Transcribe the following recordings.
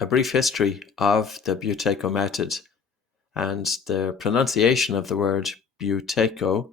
a brief history of the Buteyko method, and the pronunciation of the word Buteyko,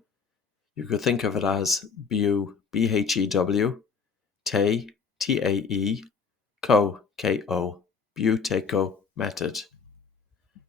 you could think of it as B-H-E-W, Tae, T-A-E, Ko, K-O, Buteyko method.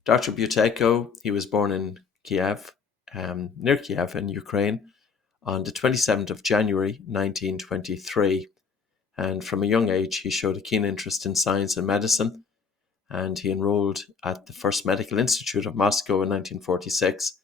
Dr. Buteyko, he was born in Kiev, near Kiev in Ukraine, on the 27th of January 1923. And from a young age, he showed a keen interest in science and medicine, and he enrolled at the First Medical Institute of Moscow in 1946.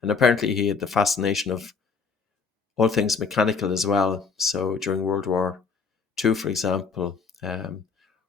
And apparently he had the fascination of all things mechanical as well. So during World War II, for example,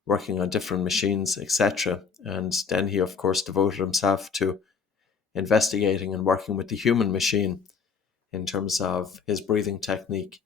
working on different machines, etc. And then he, of course, devoted himself to investigating and working with the human machine in terms of his breathing technique.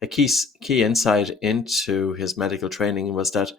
A key insight into his medical training was that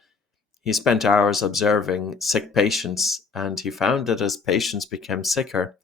he spent hours observing sick patients, and he found that as patients became sicker,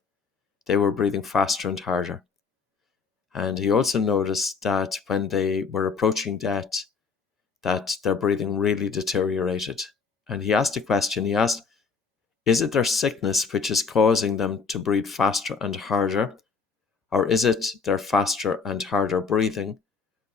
they were breathing faster and harder. And he also noticed that when they were approaching death, that their breathing really deteriorated. And he asked a question. He asked, is it their sickness which is causing them to breathe faster and harder? Or is it their faster and harder breathing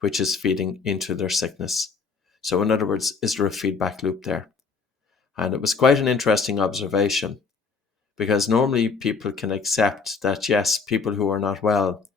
which is feeding into their sickness? So in other words, is there a feedback loop there? And it was quite an interesting observation, because normally people can accept that, yes, people who are not well,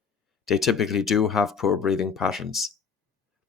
they typically do have poor breathing patterns.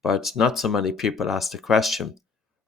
But not so many people ask the question,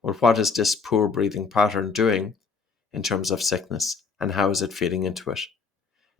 well, what is this poor breathing pattern doing in terms of sickness, and how is it feeding into it?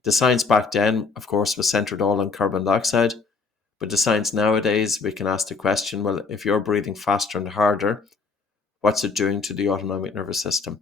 The science back then, of course, was centered all on carbon dioxide, but the science nowadays, we can ask the question, well, if you're breathing faster and harder, what's it doing to the autonomic nervous system?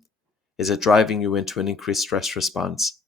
Is it driving you into an increased stress response?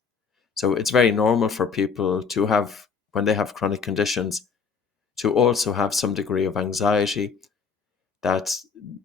So it's very normal for people to have, when they have chronic conditions, to also have some degree of anxiety that,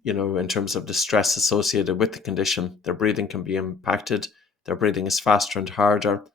in terms of the stress associated with the condition, their breathing can be impacted. Their breathing is faster and harder.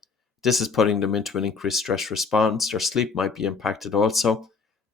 This is putting them into an increased stress response. Their sleep might be impacted also.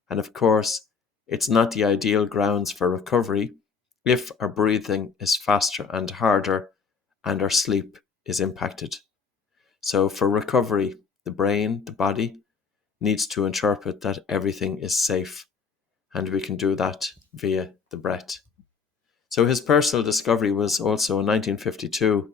And of course, it's not the ideal grounds for recovery if our breathing is faster and harder and our sleep is impacted. So for recovery, the brain, the body, needs to interpret that everything is safe, and we can do that via the breath. So his personal discovery was also in 1952.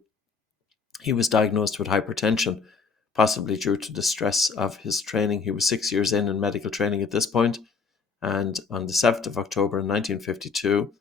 He was diagnosed with hypertension, possibly due to the stress of his training. He was 6 years in medical training at this point, and on the 7th of October 1952,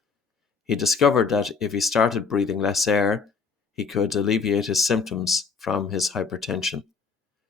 he discovered that if he started breathing less air, he could alleviate his symptoms from his hypertension.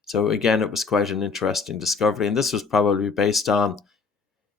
So again, it was quite an interesting discovery, and this was probably based on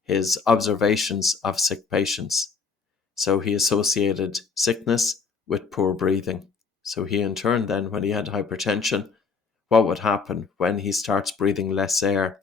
his observations of sick patients. So he associated sickness with poor breathing. So he in turn then, when he had hypertension, what would happen when he starts breathing less air,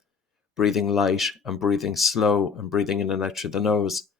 breathing light and breathing slow and breathing in and out through the nose?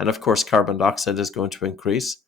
And of course, carbon dioxide is going to increase.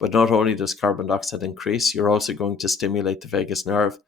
But not only does carbon dioxide increase, you're also going to stimulate the vagus nerve.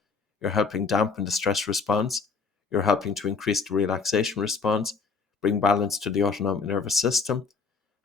You're helping dampen the stress response. You're helping to increase the relaxation response, bring balance to the autonomic nervous system.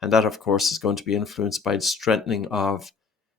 And that, of course, is going to be influenced by the strengthening of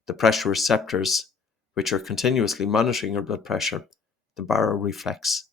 the pressure receptors, which are continuously monitoring your blood pressure, the baroreflex.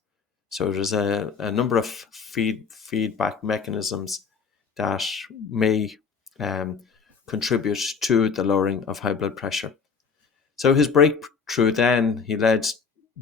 So there's a number of feedback mechanisms that may contribute to the lowering of high blood pressure. So his breakthrough then,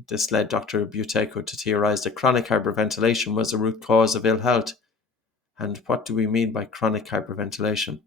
this led Dr. Buteyko to theorize that chronic hyperventilation was a root cause of ill health. And what do we mean by chronic hyperventilation?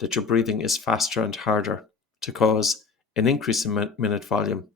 That your breathing is faster and harder to cause an increase in minute volume.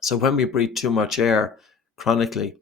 So when we breathe too much air chronically,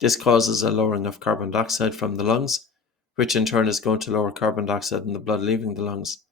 this causes a lowering of carbon dioxide from the lungs, which in turn is going to lower carbon dioxide in the blood leaving the lungs.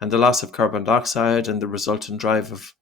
And the loss of carbon dioxide and the resultant drive of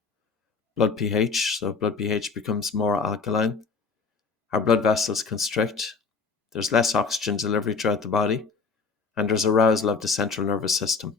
blood pH, so blood pH becomes more alkaline. Our blood vessels constrict, there's less oxygen delivery throughout the body, and there's arousal of the central nervous system.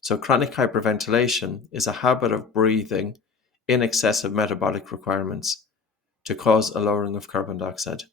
So chronic hyperventilation is a habit of breathing in excess of metabolic requirements to cause a lowering of carbon dioxide.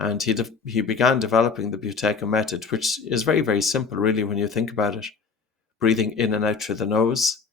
And he began developing the Buteyko method, which is very, very simple, really, when you think about it. Breathing in and out through the nose,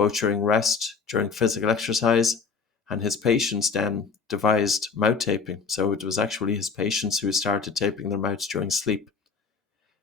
both during rest, during physical exercise, and his patients then devised mouth taping. So it was actually his patients who started taping their mouths during sleep.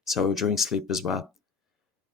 So during sleep as well.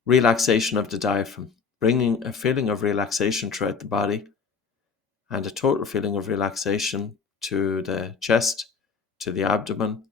Relaxation of the diaphragm, bringing a feeling of relaxation throughout the body and a total feeling of relaxation to the chest, to the abdomen,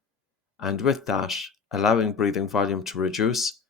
and with that, allowing breathing volume to reduce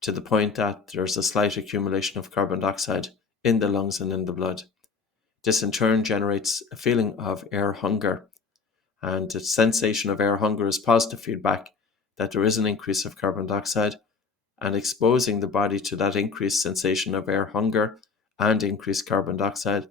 to the point that there's a slight accumulation of carbon dioxide in the lungs and in the blood. This in turn generates a feeling of air hunger, and the sensation of air hunger is positive feedback that there is an increase of carbon dioxide, and exposing the body to that increased sensation of air hunger and increased carbon dioxide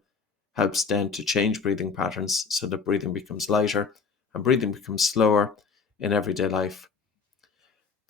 helps then to change breathing patterns so that breathing becomes lighter and breathing becomes slower in everyday life.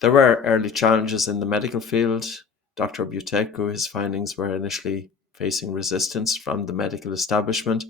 There were early challenges in the medical field. Dr. Buteyko, his findings were initially facing resistance from the medical establishment.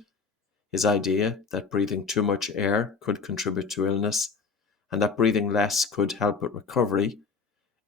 His idea that breathing too much air could contribute to illness and that breathing less could help with recovery,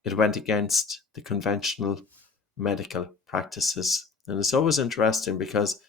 it went against the conventional medical practices. And it's always interesting because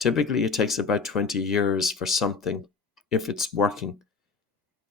typically it takes about 20 years for something, if it's working,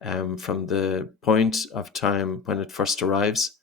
from the point of time when it first arrives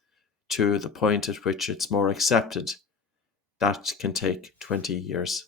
to the point at which it's more accepted. That can take 20 years.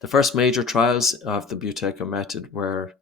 The first major trials of the Buteyko method were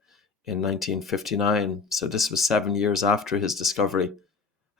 in 1959, so this was 7 years after his discovery,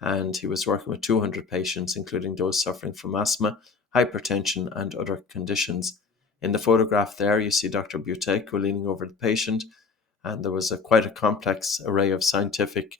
and he was working with 200 patients, including those suffering from asthma, hypertension, and other conditions. In the photograph there, you see Dr. Buteyko leaning over the patient, and there was quite a complex array of scientific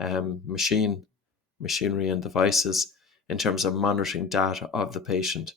machinery and devices in terms of monitoring data of the patient.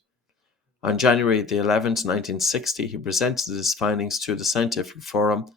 On January the 11th, 1960, he presented his findings to the scientific forum,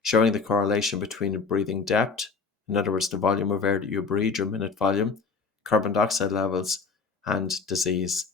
showing the correlation between breathing depth, in other words, the volume of air that you breathe, your minute volume, carbon dioxide levels, and disease.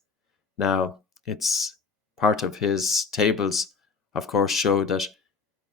Now, it's part of his tables, of course, show that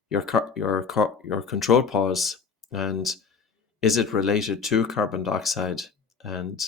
your control pause and is it related to carbon dioxide? And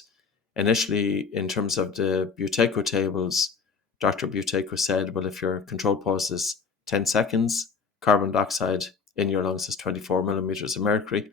initially, in terms of the Buteyko tables, Dr. Buteyko said, well, if your control pause is 10 seconds, carbon dioxide in your lungs is 24 millimeters of mercury.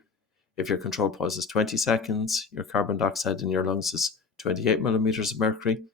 If your control pause is 20 seconds, your carbon dioxide in your lungs is 28 millimeters of mercury.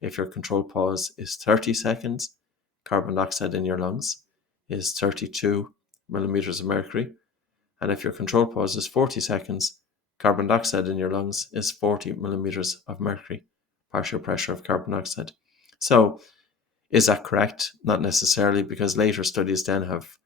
If your control pause is 30 seconds, carbon dioxide in your lungs is 32 millimeters of mercury. And if your control pause is 40 seconds, carbon dioxide in your lungs is 40 millimeters of mercury, partial pressure of carbon dioxide. So is that correct? Not necessarily, because later studies then have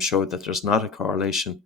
showed that there's not a correlation,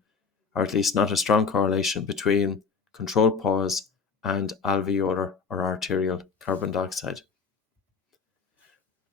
or at least not a strong correlation between control pause and alveolar or arterial carbon dioxide.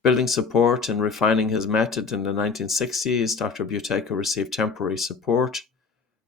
Building support and refining his method in the 1960s, Dr. Buteyko received temporary support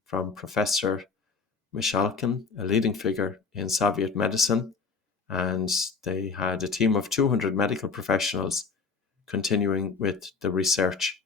from Professor Mishalkin, a leading figure in Soviet medicine, and they had a team of 200 medical professionals continuing with the research.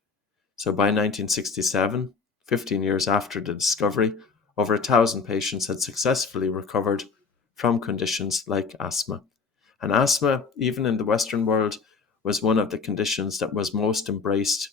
So by 1967, 15 years after the discovery, over 1,000 patients had successfully recovered from conditions like asthma. And asthma, even in the Western world, was one of the conditions that was most embraced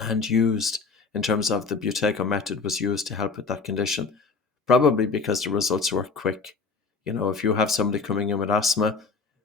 and used in terms of the Buteyko method was used to help with that condition, probably because the results were quick. You know, if you have somebody coming in with asthma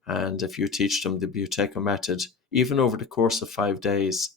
and if you teach them the Buteyko method, even over the course of 5 days,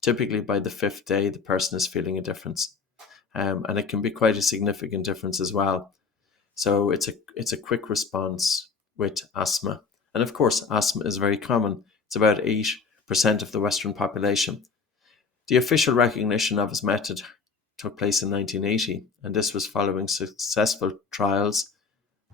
typically by the 5th day, the person is feeling a difference. And it can be quite a significant difference as well. So it's a quick response with asthma. And of course, asthma is very common. It's about 8% of the Western population. The official recognition of his method took place in 1980, and this was following successful trials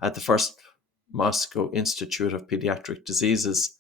at the first Moscow Institute of Pediatric Diseases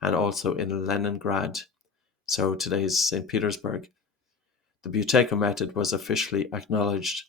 and also in Leningrad, so today's St. Petersburg. The Buteyko method was officially acknowledged,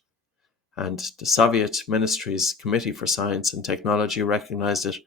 and the Soviet Ministry's Committee for Science and Technology recognized it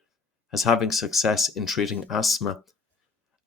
as having success in treating asthma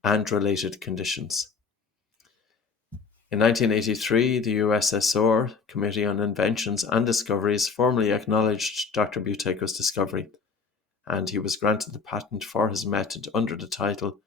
and related conditions. In 1983, the USSR Committee on Inventions and Discoveries formally acknowledged Dr. Buteyko's discovery, and he was granted the patent for his method under the title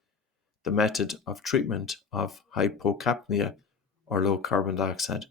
The Method of Treatment of Hypocapnia, or low carbon dioxide.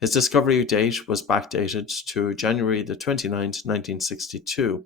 His discovery date was backdated to January the 29th, 1962,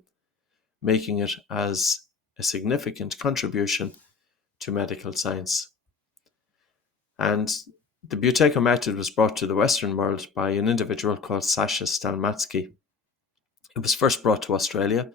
making it as a significant contribution to medical science. And the Buteyko method was brought to the Western world by an individual called Sasha Stan Matsky. It was first brought to Australia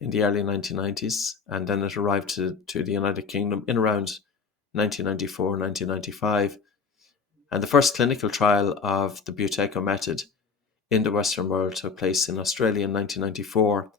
in the early 1990s, and then it arrived to the United Kingdom in around 1994, 1995. And the first clinical trial of the Buteyko method in the Western world took place in Australia in 1994,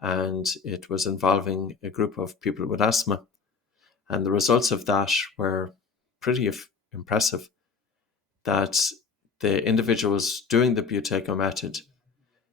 and it was involving a group of people with asthma. And the results of that were pretty impressive, that the individuals doing the Buteyko method,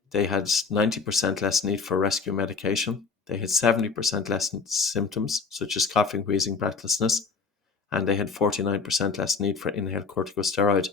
they had 90% less need for rescue medication. They had 70% less symptoms, such as coughing, wheezing, breathlessness, and they had 49% less need for inhaled corticosteroid.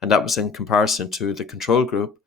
And that was in comparison to the control group,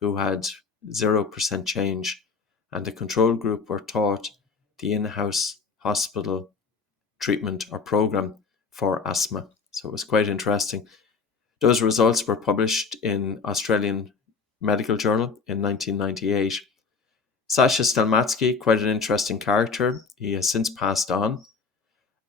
who had 0% change. And the control group were taught the in-house hospital treatment or program for asthma. So it was quite interesting. Those results were published in Australian Medical Journal in 1998. Sasha Stan Matsky, quite an interesting character. He has since passed on,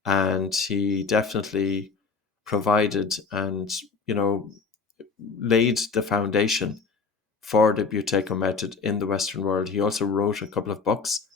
and he definitely provided and, laid the foundation for the Buteyko method in the Western world. He also wrote a couple of books.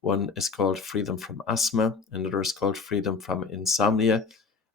One is called Freedom from Asthma, another is called Freedom from Insomnia,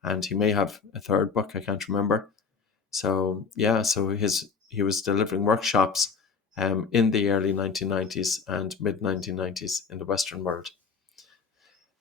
and he may have a third book, I can't remember. So he was delivering workshops in the early 1990s and mid 1990s in the Western world.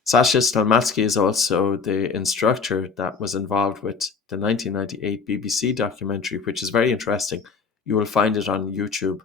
Sasha Stan Matsky is also the instructor that was involved with the 1998 BBC documentary, which is very interesting. You will find it on YouTube.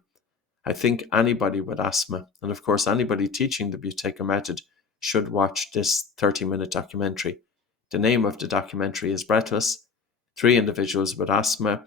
I think anybody with asthma, and of course anybody teaching the Buteyko method, should watch this 30-minute documentary. The name of the documentary is Breathless. 3 individuals with asthma.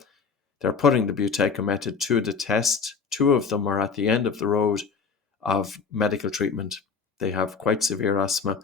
They're putting the Buteyko method to the test. 2 of them are at the end of the road of medical treatment. They have quite severe asthma,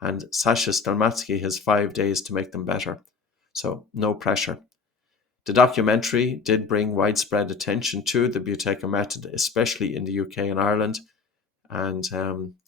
and Sasha Stan Matsky has 5 days to make them better. So no pressure. The documentary did bring widespread attention to the Buteyko method, especially in the UK and Ireland. And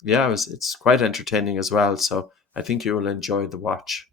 it's quite entertaining as well. So I think you will enjoy the watch.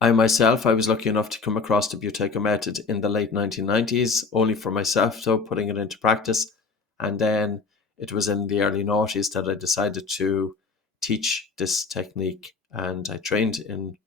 I was lucky enough to come across the Buteyko method in the late 1990s, only for myself, though, putting it into practice. And then it was in the early 90s that I decided to teach this technique. And I trained in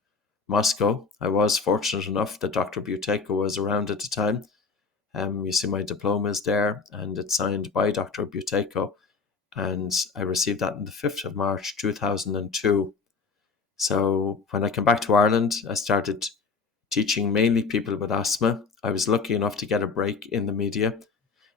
Moscow. I was fortunate enough that Dr. Buteyko was around at the time. You see my diploma is there, and it's signed by Dr. Buteyko. And I received that on the 5th of March, 2002. So when I came back to Ireland, I started teaching mainly people with asthma. I was lucky enough to get a break in the media.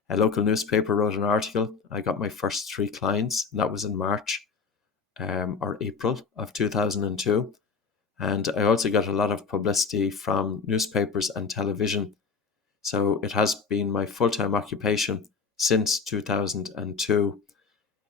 A local newspaper wrote an article. I got my first 3 clients, and that was in March or April of 2002. And I also got a lot of publicity from newspapers and television. So it has been my full-time occupation since 2002.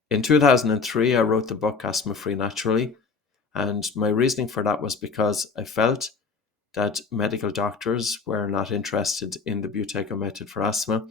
In 2003, I wrote the book Asthma Free Naturally. And my reasoning for that was because I felt that medical doctors were not interested in the Buteyko method for asthma.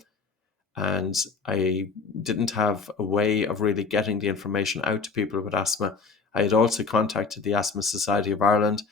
And I didn't have a way of really getting the information out to people with asthma. I had also contacted the Asthma Society of Ireland.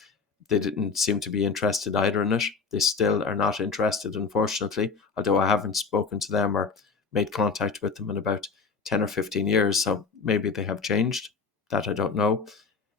They didn't seem to be interested either in it. They still are not interested, unfortunately, although I haven't spoken to them or made contact with them in about 10 or 15 years. So maybe they have changed. That I don't know.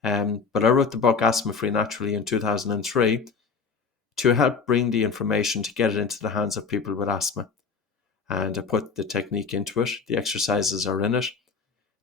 But I wrote the book Asthma Free Naturally in 2003 to help bring the information, to get it into the hands of people with asthma. And I put the technique into it. The exercises are in it.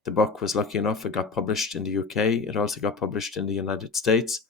The book was lucky enough, it got published in the UK. It also got published in the United States.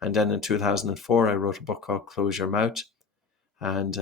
And then in 2004, I wrote a book called Close Your Mouth. And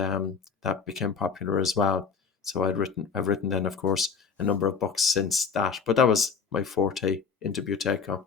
that became popular as well. So I've written then, of course, a number of books since that. But that was my forte into Buteyko.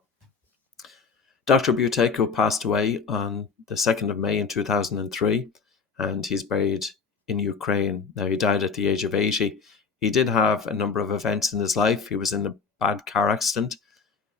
Dr. Buteyko passed away on the 2nd of May in 2003, and he's buried in Ukraine. Now, he died at the age of 80. He did have a number of events in his life. He was in the bad car accident.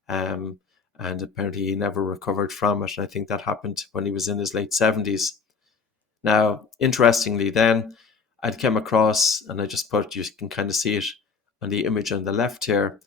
And apparently he never recovered from it. And I think that happened when he was in his late 70s. Now, interestingly, then I'd come across, and I just put, you can kind of see it on the image on the left here,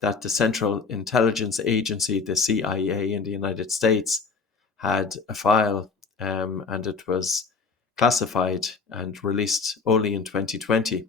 that the Central Intelligence Agency, the CIA in the United States, had a file, and it was classified and released only in 2020.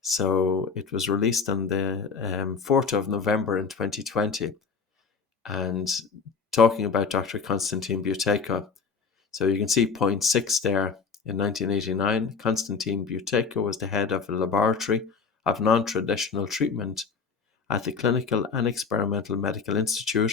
So it was released on the 4th of November in 2020. And talking about Dr. Konstantin Buteyko. So you can see point 6 there. In 1989, Konstantin Buteyko was the head of a laboratory of non-traditional treatment at the Clinical and Experimental Medical Institute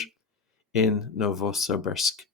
in Novosibirsk.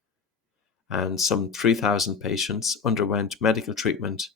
And some 3,000 patients underwent medical treatment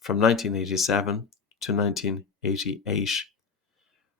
from 1987 to 1988,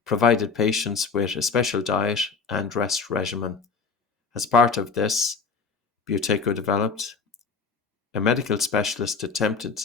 provided patients with a special diet and rest regimen. As part of this, Buteyko developed a medical specialist attempted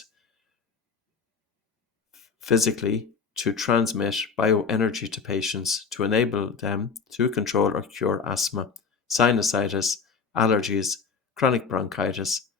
physically to transmit bioenergy to patients to enable them to control or cure asthma, sinusitis, allergies, chronic bronchitis,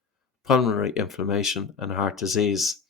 pulmonary inflammation, and heart disease.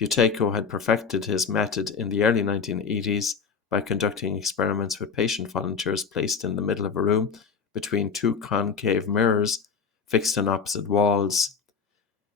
Buteyko had perfected his method in the early 1980s by conducting experiments with patient volunteers placed in the middle of a room between two concave mirrors fixed on opposite walls.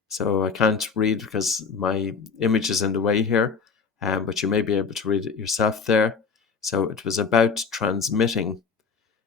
So I can't read because my image is in the way here, but you may be able to read it yourself there. So it was about transmitting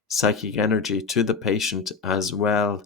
psychic energy to the patient as well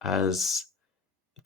as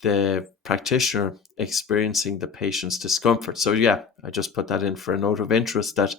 the practitioner experiencing the patient's discomfort. So yeah, I just put that in for a note of interest that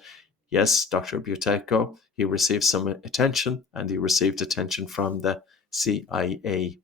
yes, Dr. Buteyko, he received some attention, and he received attention from the CIA.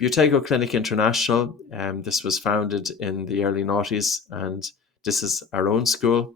Buteyko Clinic International, this was founded in the early noughties, and this is our own school.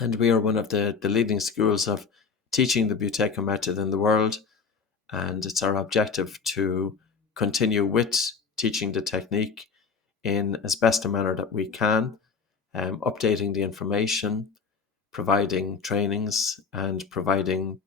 And we are one of the leading schools of teaching the Buteyko Method in the world. And it's our objective to continue with teaching the technique in as best a manner that we can, updating the information, providing trainings, and providing,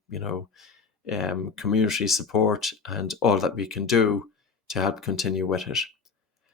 community support and all that we can do to help continue with it.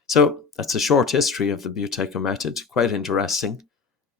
So that's a short history of the Buteyko Method, quite interesting.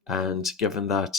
And given that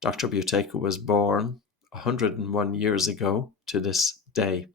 Dr. Buteyko was born 101 years ago to this day,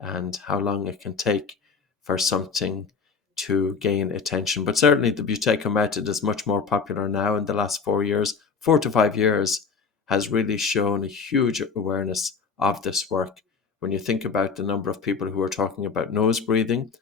and how long it can take for something to gain attention. But certainly the Buteyko Method is much more popular now in the last 4 years. 4 to 5 years has really shown a huge awareness of this work. When you think about the number of people who are talking about nose breathing,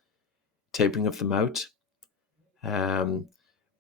taping of the mouth,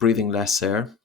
breathing less air,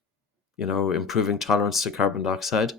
improving tolerance to carbon dioxide.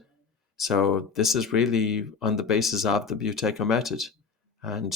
So this is really on the basis of the Buteyko Method. And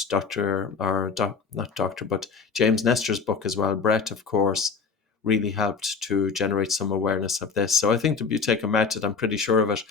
James Nestor's book as well, Brett, of course, really helped to generate some awareness of this. So I think the Buteyko Method, I'm pretty sure of it,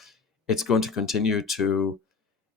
it's going to continue to,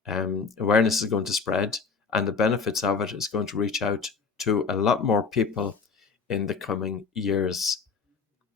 awareness is going to spread, and the benefits of it is going to reach out to a lot more people in the coming years.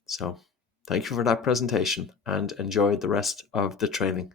So thank you for that presentation, and enjoy the rest of the training.